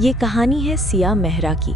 ये कहानी है सिया मेहरा की,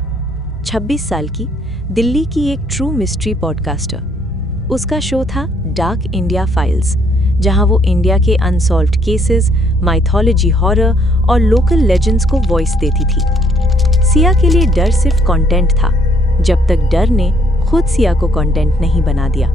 26 साल की, दिल्ली की एक ट्रू मिस्ट्री पॉडकास्टर। उसका शो था डार्क इंडिया फाइल्स, जहां वो इंडिया के अनसॉल्व्ड केसेस, माइथोलॉजी, हॉरर और लोकल लेजेंड्स को वॉइस देती थी। सिया के लिए डर सिर्फ कंटेंट था, जब तक डर ने खुद सिया को कंटेंट नहीं बना दिया।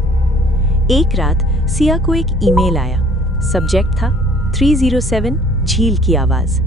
एक रात सिया को एक ईमेल आया। सब्जेक्ट था 307 झील की आवाज़।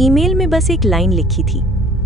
ईमेल में बस एक लाइन लिखी थी,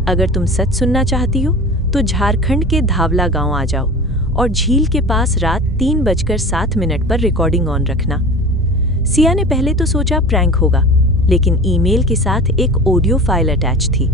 अगर तुम सच सुनना चाहती हो तो झारखंड के धावला गांव आ जाओ और झील के पास रात 3:07 पर रिकॉर्डिंग ऑन रखना। सिया ने पहले तो सोचा प्रैंक होगा, लेकिन ईमेल के साथ एक ऑडियो फाइल अटैच थी।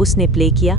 उसने प्ले किया।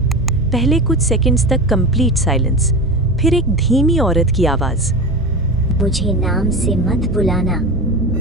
पहले कुछ सेकंड्स तक कंप्लीट साइलेंस, फिर एक धीमी औरत की आवाज़, मुझे नाम से मत बुलाना,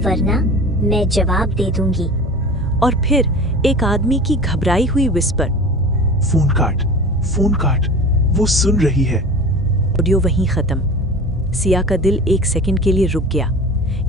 वरना मैं जवाब दे दूंगी। और फिर एक आदमी की घबराई हुई विस्पर, फोन काट, वो सुन रही है। ऑडियो वहीं खत्म। सिया का दिल एक सेकंड के लिए रुक गया।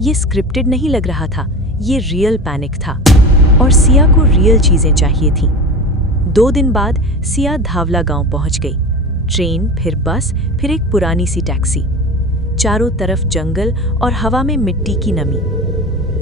ये स्क्रिप्टेड नहीं लग रहा था, ये रियल पैनिक था, और सिया को रियल चीजें चाहिए थीं। 2 दिन बाद सिया धावला गांव पहुंच गई। ट्रेन, फिर बस, फिर एक पुरानी सी टैक्सी। चारों तरफ जंगल और हवा में मिट्टी की नमी।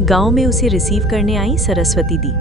गांव में उसे रिसीव करने आई सरस्वती दी,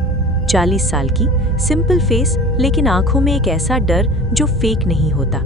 40 साल की, सिंपल फेस, लेकिन आंखों में एक ऐसा डर जो फेक नहीं होता।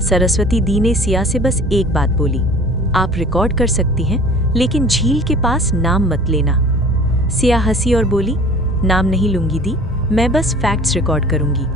सरस्वती दी ने सिया से बस एक बात बोली, आप रिकॉर्ड कर सकती हैं, लेकिन झील के पास नाम मत लेना। सिया हंसी और बोली, नाम नहीं लूंगी दी, मैं बस फैक्ट्स रिकॉर्ड करूंगी।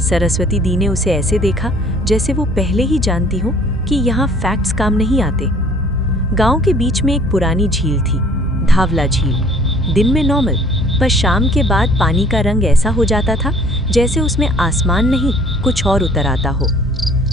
सरस्वती दी ने उसे ऐसे देखा जैसे वो पहले ही जानती हो कि यहाँ फैक्ट्स काम नहीं आते। गांव के बीच में एक पुरानी झील थी, धावला झील। दिन में नॉर्मल, पर शाम के बाद पानी का रंग ऐसा हो जाता था जैसे उसमें आसमान नहीं कुछ और उतर आता हो।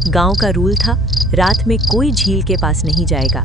गांव का रूल था, रात में कोई झील के पास नहीं जाएगा।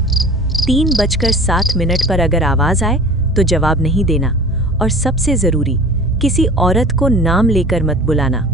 3:07 पर अगर आवाज़ आए तो जवाब नहीं देना, और सबसे ज़रूरी, किसी औरत को नाम लेकर मत बुलाना।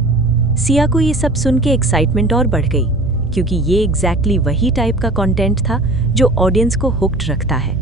सिया को ये सब सुन के एक्साइटमेंट और बढ़ गई, क्योंकि ये एग्जैक्टली वही टाइप का कंटेंट था जो ऑडियंस को हुक्ड रखता है।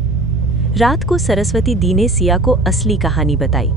रात को सरस्वती दी ने सिया को असली कहानी बताई।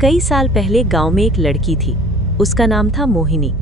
कई साल पहले गांव में एक लड़की थी, उसका नाम था मोहिनी।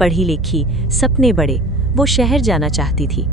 पढ़ी लिखी, सपने बड़े, वो शहर जाना चाहती थी,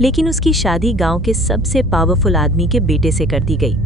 लेकिन उसकी शादी गांव के सबसे पावरफुल आदमी के बेटे से कर दी गई।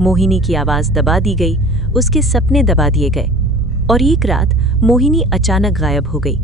मोहिनी की आवाज़ दबा दी गई, उसके सपने दबा दिए गए, और एक रात मोहिनी अचानक गायब हो गई।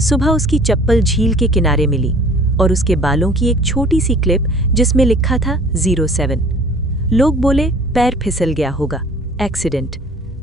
सुबह उसकी चप्पल झील के किनारे मिली, और उसके बालों की एक छोटी सी क्लिप जिसमें लिखा था 07। लोग बोले पैर फिसल गया होगा, एक्सीडेंट।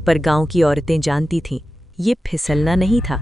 पर गांव की औरतें जानती थीं, ये फिसलना नहीं था।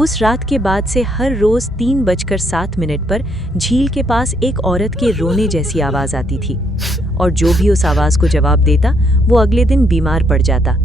उस रात के बाद से हर रोज 3:07 पर झील के पास एक औरत के रोने जैसी आवाज़ आती थी, और जो भी उस आवाज़ को जवाब देता वो अगले दिन बीमार पड़ जाता।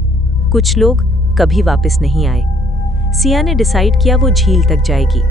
कुछ लोग कभी वापस नहीं आए। सिया ने डिसाइड किया वो झील तक जाएगी।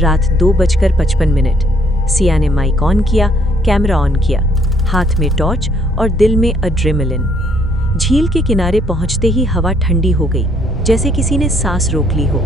रात 2:55। सिया ने माइक ऑन किया, कैमरा ऑन किया, हाथ में टॉर्च और दिल में एड्रेनलिन। झील के किनारे पहुंचते ही हवा ठंडी हो गई, जैसे किसी ने सांस रोक ली हो।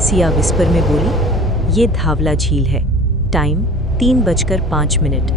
सिया विस्पर में बोली, ये धावला झील है, टाइम 3:05।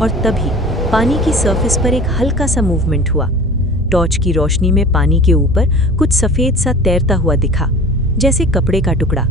और तभी पानी की सरफेस पर एक हल्का सा मूवमेंट हुआ। टॉर्च की रोशनी में पानी के ऊपर कुछ सफ़ेद सा तैरता हुआ दिखा, जैसे कपड़े का टुकड़ा,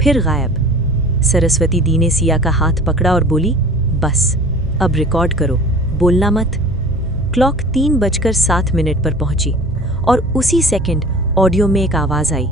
फिर गायब। सरस्वती दी ने सिया का हाथ पकड़ा और बोली, बस अब रिकॉर्ड करो, बोलना मत। क्लॉक 3:07 पर पहुंची, और उसी सेकंड ऑडियो में एक आवाज़ आई,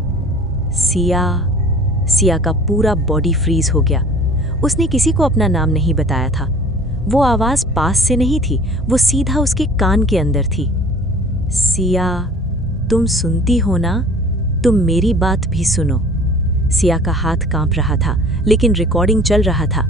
सिया। सिया का पूरा बॉडी फ्रीज हो गया। उसने किसी को अपना नाम नहीं बताया था। वो आवाज़ पास से नहीं थी, वो सीधा उसके कान के अंदर थी। सिया, तुम सुनती हो ना? तुम मेरी बात भी सुनो। सिया का हाथ कांप रहा था, लेकिन रिकॉर्डिंग चल रहा था।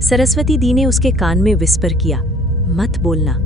सरस्वती दी ने उसके कान में विस्पर किया, मत बोलना।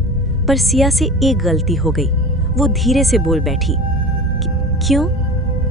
पर सिया से एक गलती हो गई। वो धीरे से बोल बैठी, क्यों?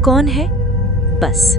कौन है? बस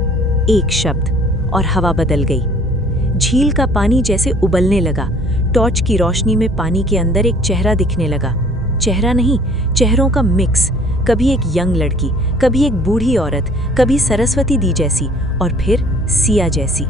एक शब्द, और हवा बदल गई। झील का पानी जैसे उबलने लगा। टॉर्च की रोशनी में पानी के अंदर एक चेहरा दिखने लगा। चेहरा नहीं, चेहरों का मिक्स। कभी एक यंग लड़की, कभी एक बूढ़ी औरत, कभी सरस्वती दी जैसी, और फिर सिया जैसी।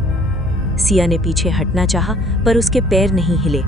सिया ने पीछे हटना चाहा, पर उसके पैर नहीं हिले,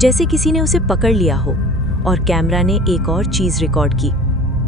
जैसे किसी ने उसे पकड़ लिया हो। और कैमरा ने एक और चीज़ रिकॉर्ड की।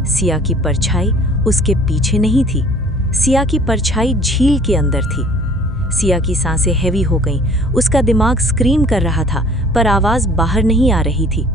सिया की परछाई उसके पीछे नहीं थी, सिया की परछाई झील के अंदर थी। सिया की सांसें हैवी हो गईं, उसका दिमाग स्क्रीम कर रहा था पर आवाज बाहर नहीं आ रही थी।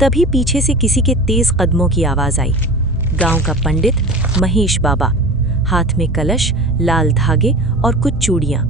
तभी पीछे से किसी के तेज कदमों की आवाज आई। गांव का पंडित महेश बाबा, हाथ में कलश, लाल धागे और कुछ चूड़ियां।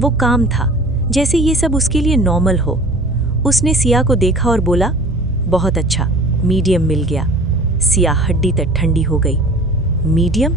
वो काम था जैसे ये सब उसके लिए नॉर्मल हो। उसने सिया को देखा और बोला, बहुत अच्छा, मीडियम मिल गया। सिया हड्डी तक ठंडी हो गई। मीडियम?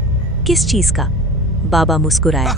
किस चीज का? बाबा मुस्कुराया,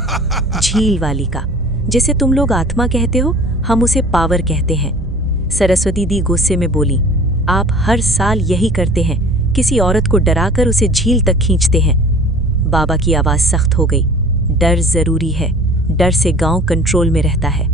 झील वाली का। जिसे तुम लोग आत्मा कहते हो, हम उसे पावर कहते हैं। सरस्वती दी गुस्से में बोली, आप हर साल यही करते हैं, किसी औरत को डराकर उसे झील तक खींचते हैं। बाबा की आवाज सख्त हो गई, डर जरूरी है, डर से गांव कंट्रोल में रहता है।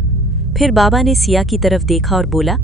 फिर बाबा ने सिया की तरफ देखा और बोला,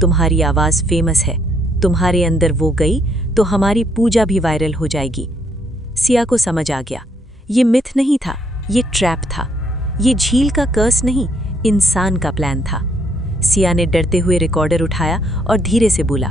तुम्हारी आवाज फेमस है, तुम्हारे अंदर वो गई तो हमारी पूजा भी वायरल हो जाएगी। सिया को समझ आ गया, ये मिथ नहीं था, ये ट्रैप था। ये झील का कर्स नहीं, इंसान का प्लान था। सिया ने डरते हुए रिकॉर्डर उठाया और धीरे से बोला,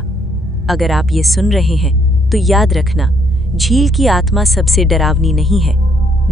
अगर आप ये सुन रहे हैं तो याद रखना, झील की आत्मा सबसे डरावनी नहीं है।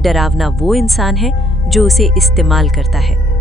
डरावना वो इंसान है जो उसे इस्तेमाल करता है।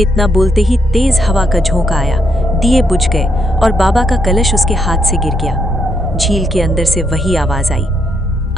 इतना बोलते ही तेज हवा का झोंका आया, दिए बुझ गए और बाबा का कलश उसके हाथ से गिर गया। झील के अंदर से वही आवाज आई,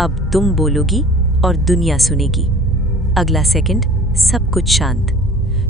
अब तुम बोलोगी और दुनिया सुनेगी। अगला सेकंड सब कुछ शांत।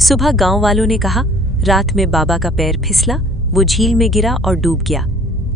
सुबह गांव वालों ने कहा, रात में बाबा का पैर फिसला, वो झील में गिरा और डूब गया।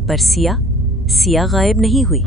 पर सिया गायब नहीं हुई।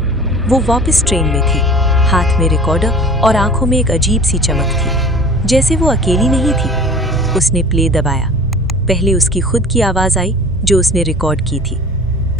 वो वापस ट्रेन में थी, हाथ में रिकॉर्डर और आंखों में एक अजीब सी चमक थी, जैसे वो अकेली नहीं थी। उसने प्ले दबाया। पहले उसकी खुद की आवाज आई जो उसने रिकॉर्ड की थी।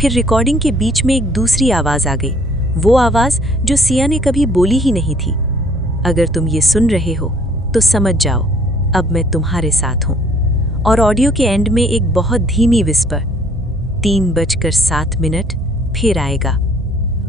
फिर रिकॉर्डिंग के बीच में एक दूसरी आवाज आ गई, वो आवाज जो सिया ने कभी बोली ही नहीं थी। अगर तुम ये सुन रहे हो तो समझ जाओ, अब मैं तुम्हारे साथ हूं। और ऑडियो के एंड में एक बहुत धीमी विस्पर, 3:07 फिर आएगा।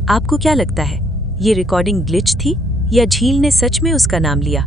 आपको क्या लगता है, ये रिकॉर्डिंग ग्लिच थी या झील ने सच में उसका नाम लिया?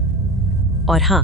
और हाँ,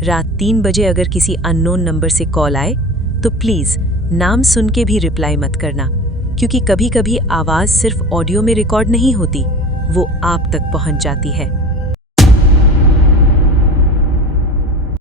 रात 3 बजे अगर किसी अननोन नंबर से कॉल आए तो प्लीज नाम सुन के भी रिप्लाई मत करना, क्योंकि कभी-कभी आवाज सिर्फ ऑडियो में रिकॉर्ड नहीं होती, वो आप तक पहुंच जाती है।